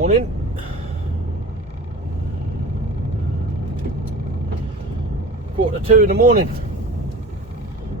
Morning. Quarter to 2 in the morning.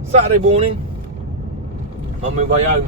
Saturday morning. On my way home.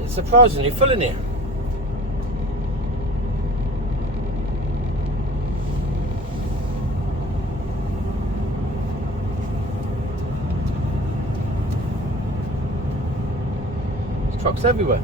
It's surprisingly full in here. There's trucks everywhere.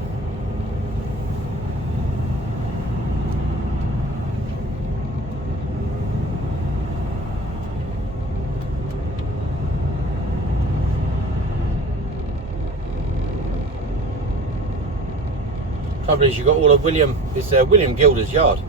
Trouble is, you've got all of it's William Gilder's yard,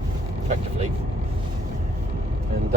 effectively, and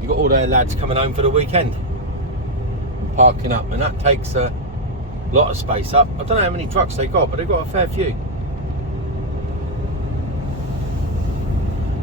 you've got all their lads coming home for the weekend and parking up, and that takes a lot of space up. I don't know how many trucks they got, but they've got a fair few.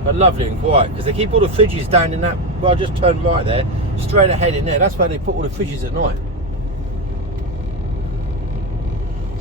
But lovely and quiet, because they keep all the fridges down in that, well, I just turned right there, straight ahead in there, that's where they put all the fridges at night.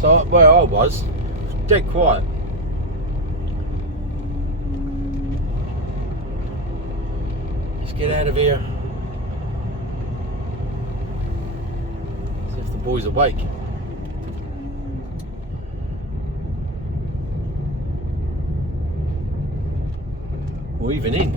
So where I was dead quiet. Let's get out of here. See if the boys are awake. Or even in.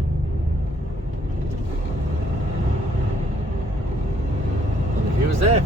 And if he was there,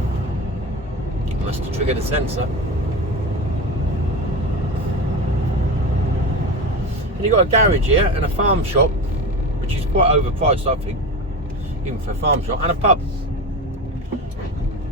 must have triggered a sensor. And you've got a garage here and a farm shop, which is quite overpriced, I think, even for a farm shop, and a pub.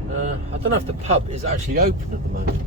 I don't know if the pub is actually open at the moment.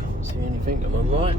Can't see anything, am I right?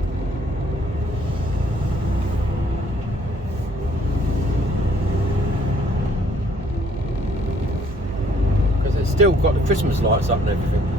Because it's still got the Christmas lights up and everything.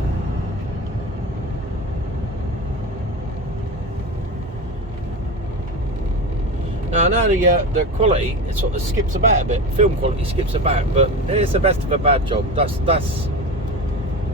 Now I know the quality, it sort of skips about a bit. Film quality skips about, but it's the best of a bad job. That's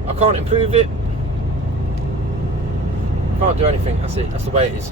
I can't improve it. I can't do anything. That's it. That's the way it is.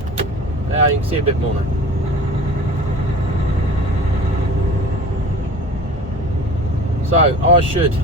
Yeah, you can see a bit more now. So I should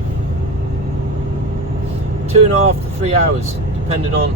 2.5 to 3 hours, depending on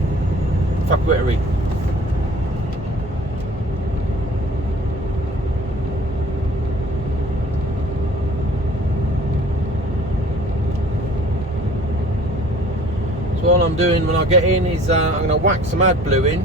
fuckwittery. So all I'm doing when I get in is I'm going to whack some AdBlue in.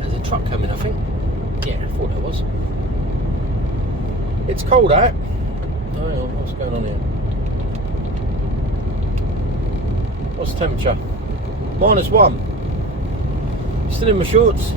There's a truck coming, I think. Yeah, I thought there was. It's cold out. Oh, hang on, what's going on here? What's the temperature? -1. Still in my shorts.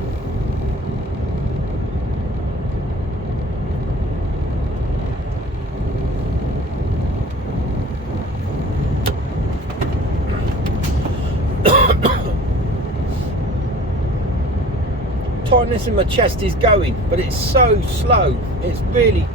Tightness in my chest is going, but it's so slow. It's really,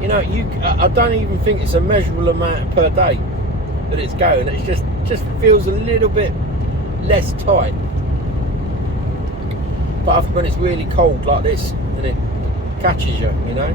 you know, I don't even think it's a measurable amount per day that it's going. It's just feels a little bit less tight. But when it's really cold like this and it catches you, you know.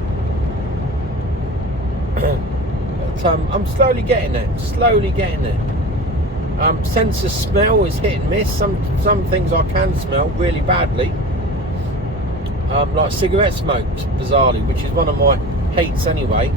But I'm slowly getting there. Slowly getting there. Sense of smell is hit and miss. Some things I can smell really badly. Like cigarette smoke, bizarrely, which is one of my hates anyway.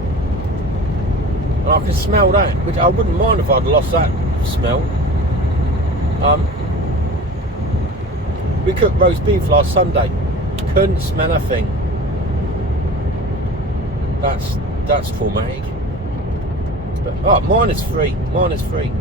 And I can smell that, which I wouldn't mind if I'd lost that smell. We cooked roast beef last Sunday. Couldn't smell a thing. That's traumatic. But -3. -3.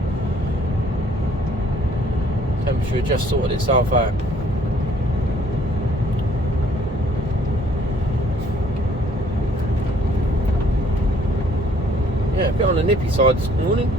Temperature just sorted itself out. Yeah, a bit on the nippy side this morning.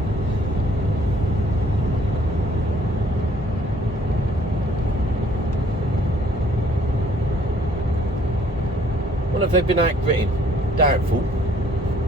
What have they been out gritting? Doubtful.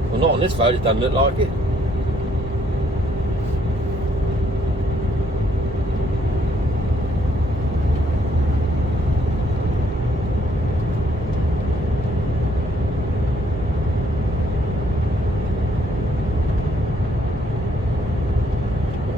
Well, not on this road, it doesn't look like it.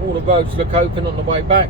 All the roads look open on the way back.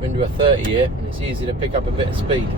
Into a 30 here, and it's easy to pick up a bit of speed.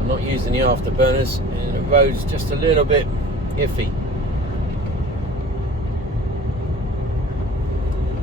I'm not using the afterburners, and the road's just a little bit iffy.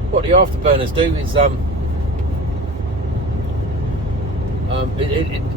What the afterburners do is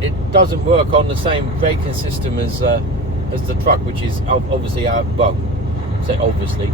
it doesn't work on the same braking system as the truck, which is obviously say obviously,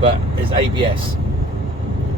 but it's ABS.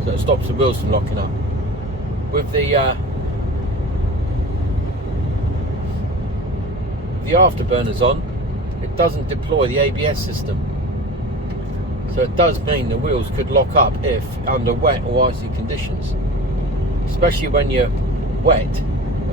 So it stops the wheels from locking up. With the afterburners on, it doesn't deploy the ABS system. So it does mean the wheels could lock up if under wet or icy conditions. Especially when you're wet,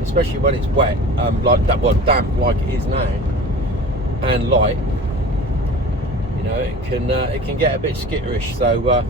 especially when it's wet, like that, well, damp like it is now, and light. You know, it can get a bit skitterish. So.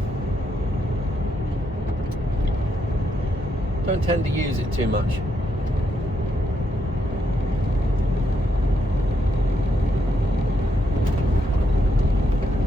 Don't tend to use it too much.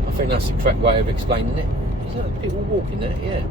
I think that's the correct way of explaining it. Is that people walking there? Yeah.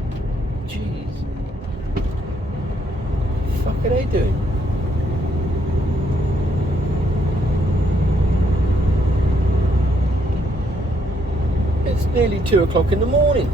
Jeez. What the fuck are they doing? It's nearly 2 o'clock in the morning.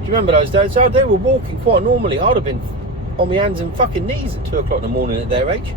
Do you remember those days? Oh, they were walking quite normally. I'd have been on my hands and fucking knees at 2 o'clock in the morning at their age.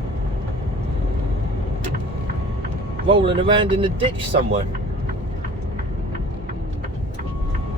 Rolling around in the ditch somewhere.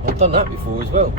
I've done that before as well.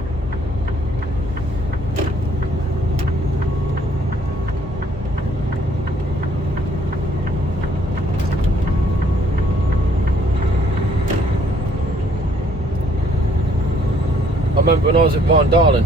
I remember when I was at Barn Darling,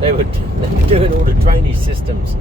they were doing all the drainage systems.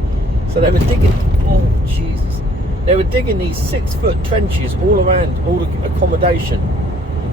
So they were digging, oh Jesus, they were digging these 6-foot trenches all around all the accommodation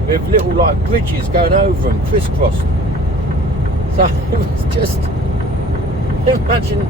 with little like bridges going over them, crisscrossed. So it was just, imagine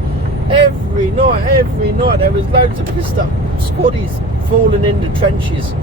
every night there was loads of pissed up squaddies falling in the trenches.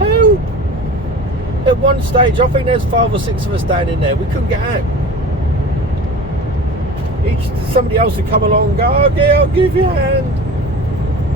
Help! At one stage, I think there's 5 or 6 of us down in there. We couldn't get out. Somebody else would come along and go, okay, I'll give you a hand.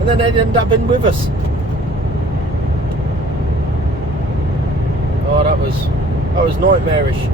And then they'd end up in with us. Oh, that was nightmarish.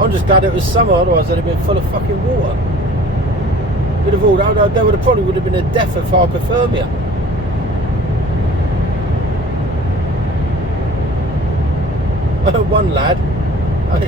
I'm just glad it was summer, otherwise they'd have been full of fucking water. There probably would have been a death of hypothermia. One lad, I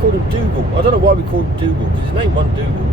called him Dougal. I don't know why we called him Dougal, because his name wasn't Dougal.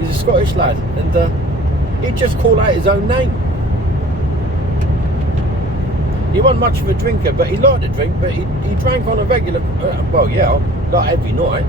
He's a Scottish lad, and he'd just call out his own name. He wasn't much of a drinker, but he liked to drink, but he drank on a regular, not every night,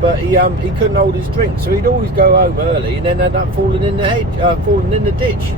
but he couldn't hold his drink, so he'd always go home early and then end up falling in the ditch,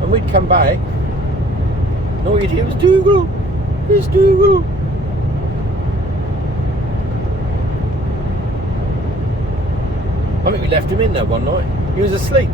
and we'd come back, and all you'd hear was, Dougal! It's Dougal! I think we left him in there one night. He was asleep.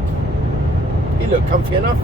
He looked comfy enough.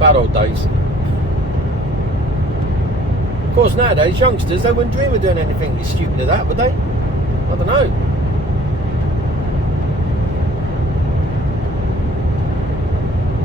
Bad old days. Of course, nowadays, youngsters, they wouldn't dream of doing anything stupid as that, would they? I don't know.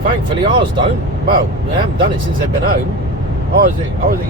Thankfully ours don't. Well, they haven't done it since they've been home.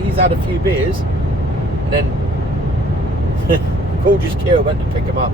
He's had a few beers, and then Gorgeous Kill went to pick him up.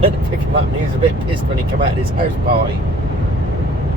Went to pick him up, and he was a bit pissed when he came out of his house party.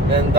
And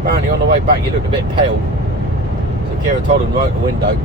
apparently on the way back he looked a bit pale. So Kira told him to open the window.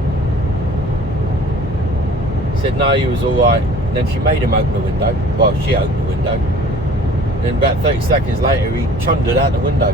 He said no, he was alright. And then she made him open the window. Well, she opened the window. And then about 30 seconds later he chundered out the window.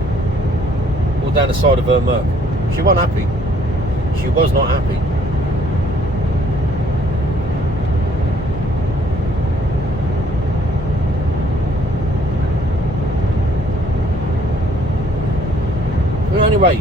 All down the side of her Merc. She wasn't happy. She was not happy. Anyway,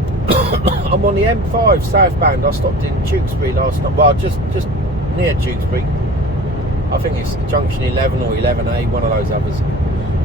I'm on the M5 southbound. I stopped in Tewkesbury last night. Well, just near Tewkesbury. I think it's junction 11 or 11A, one of those others.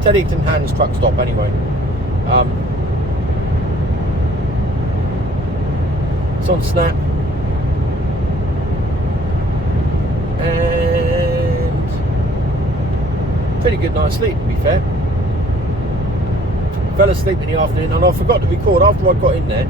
Teddington Hands truck stop anyway. It's on Snap. And pretty good night's sleep, to be fair. Fell asleep in the afternoon, and I forgot to record. After I got in there,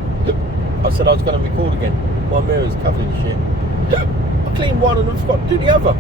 I said I was going to record again. My mirror's covered in shit. I cleaned one and I forgot to do the other.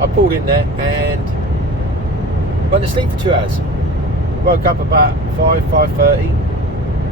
I pulled in there and went to sleep for 2 hours. Woke up about 5:30.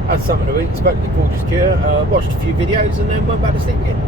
Had something to eat, spoke to the Gorgeous Cure, watched a few videos, and then went back to sleep again.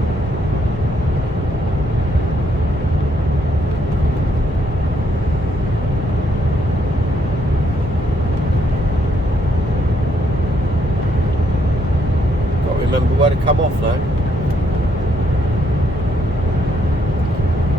Remember where to come off now.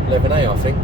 11A, I think.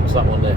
What's that one there?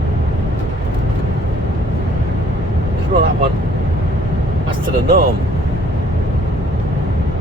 It's not that one. That's to the norm.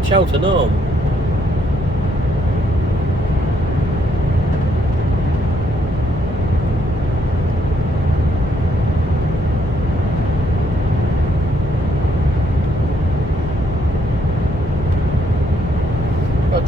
Cheltenham.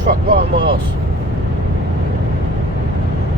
Truck right on my arse.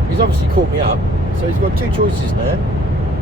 He's obviously caught me up, so he's got two choices now.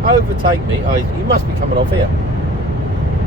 Overtake me. Oh, he must be coming off here.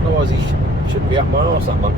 Otherwise he shouldn't be up my arse that much.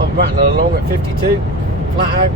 I'm rattling along at 52, flat out.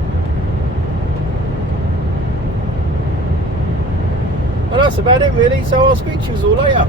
And that's about it really, so I'll speak to you all later.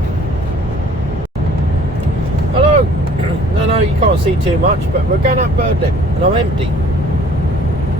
Hello. No, you can't see too much, but we're going up Birdlip, and I'm empty.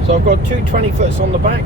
So I've got two 20-footers on the back.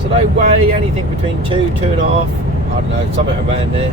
So they weigh anything between 2.5, I don't know, something around there.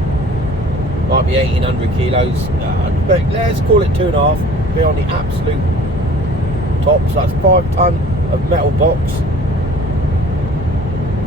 Might be 1,800 kilos, but let's call it 2.5. Be on the absolute top, so that's 5 ton of metal box.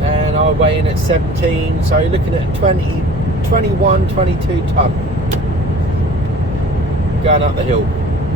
And I weigh in at 17, so you're looking at 20, 21, 22 ton going up the hill.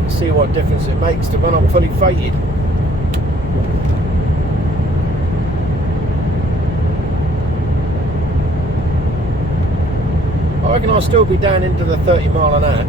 See what difference it makes to when I'm fully freighted. I reckon I'll still be down into the 30 mile an hour.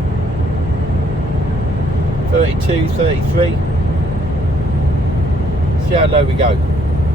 32, 33. See how low we go.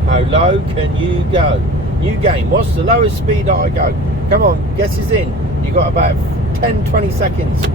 How low can you go? New game. What's the lowest speed that I go? Come on, guess is in. You got about 10-20 seconds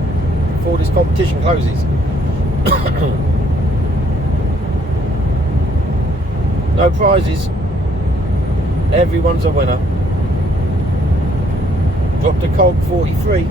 before this competition closes. No prizes. Everyone's a winner. Dropped a Colt 43.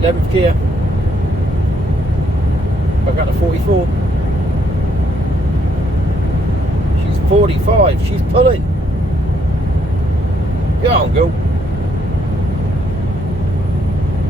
11th gear. I got a 44. 45, she's pulling. Go on, girl.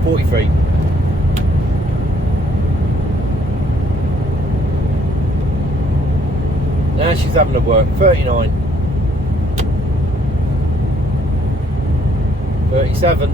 43. Now she's having to work. 39. 37.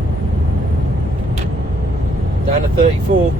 Down to 34.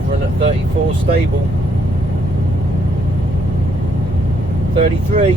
hovering at 34, stable. 33.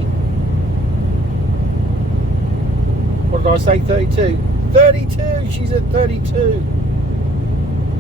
What did I say? 32. 32. She's at 32.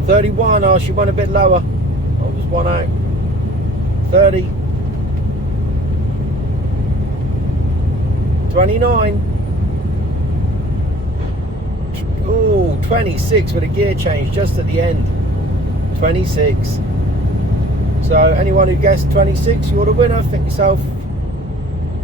31. Oh, she went a bit lower. I was one out. 30. 29. Oh, 26 with a gear change just at the end. 26. So anyone who guessed 26, you're the winner. Think yourself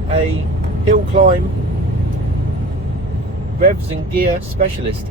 a hill climb revs and gear specialist.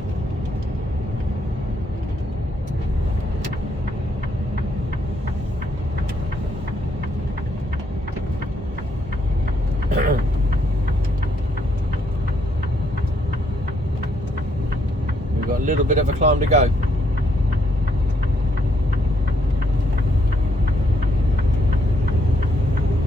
We've got a little bit of a climb to go.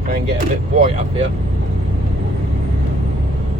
Can get a bit white up here.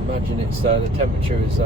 Imagine it's the temperature is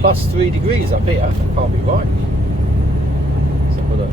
plus 3 degrees up here. That can't be right. Let's have a look.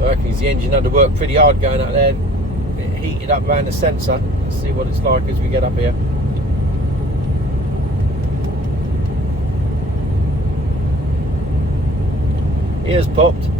I reckon the engine had to work pretty hard going up there. It heated up around the sensor. Let's see what it's like as we get up here. Ears popped.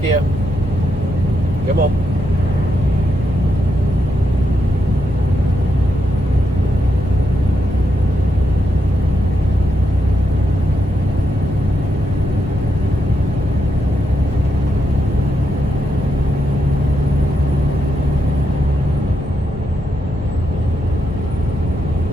Gear. Come on.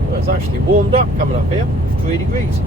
Well, it's actually warmed up coming up here. 3 degrees.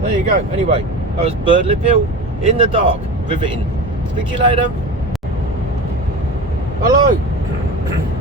There you go. Anyway, that was Birdlip Hill in the dark, riveting. Speak to you later. Hello.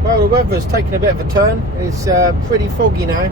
Well, the weather's taken a bit of a turn. It's pretty foggy now.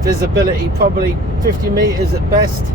Visibility probably 50 meters at best.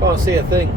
Can't see a thing.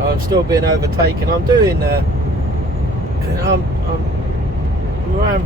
I'm still being overtaken. I'm doing I'm around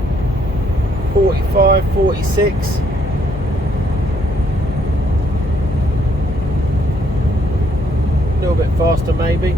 45, 46. A little bit faster maybe.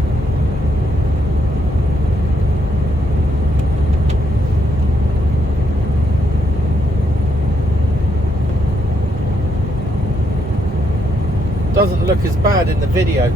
Doesn't look as bad in the video.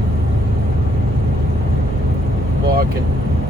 What I can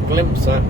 glimpse at.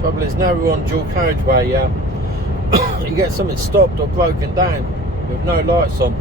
Trouble is now we're on dual carriageway. You get something stopped or broken down with no lights on,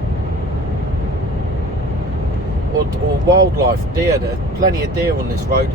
or wildlife, deer. There's plenty of deer on this road.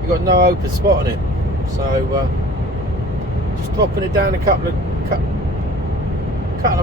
You've got no open spot on it, so just dropping it down a couple of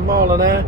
mile an hour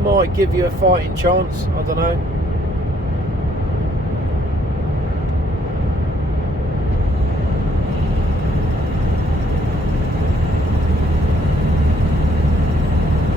might give you a fighting chance. I don't know.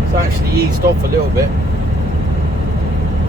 It's actually eased off a little bit.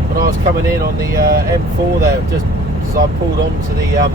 When I was coming in on the M4 there, just as I pulled onto the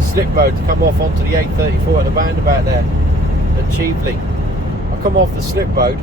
slip road to come off onto the 834 at the roundabout there at Cheveley, I come off the slip road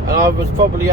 and I was probably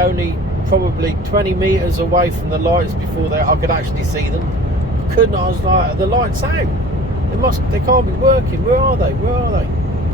20 metres away from the lights before I could actually see them. I was like, the lights out. They can't be working. Where are they? Where are they?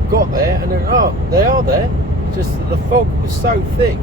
Got there and then, oh, they are there. Just that the fog was so thick.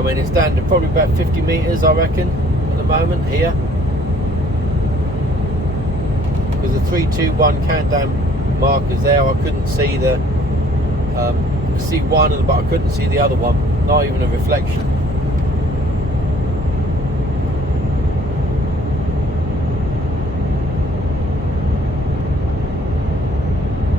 I mean, it's down to probably about 50 metres, I reckon, at the moment here. Because the 321 countdown markers there, I couldn't see the. I could see one of them, but I couldn't see the other one. Not even a reflection.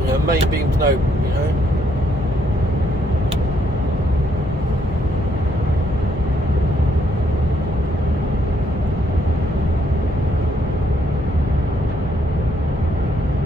You know, main beams, no, you know.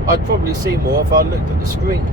I'd probably see more if I looked at the screen,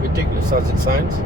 ridiculous as it sounds.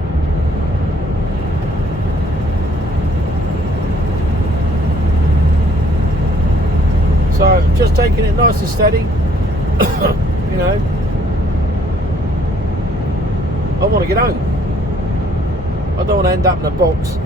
So just taking it nice and steady. You know, I want to get home. I don't want to end up in a box.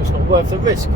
It's just not worth the risk.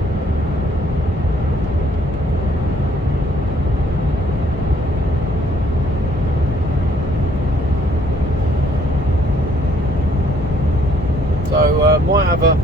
So might have a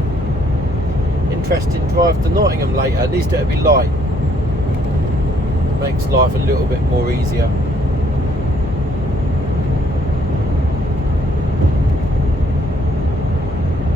interesting drive to Nottingham later. At least it'll be light. Makes life a little bit more easier.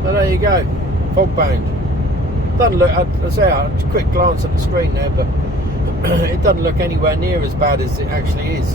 So there you go, fog bound. Doesn't look. I say a quick glance at the screen there, but it doesn't look anywhere near as bad as it actually is.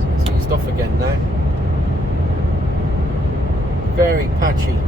So it's eased off again now. Very patchy.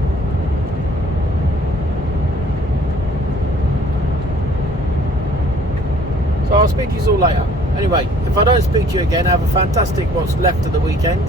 So I'll speak to you all later. Anyway, if I don't speak to you again, have a fantastic what's left of the weekend,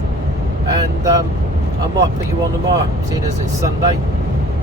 and I might put you on tomorrow, seeing as it's Sunday.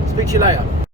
Speak to you later.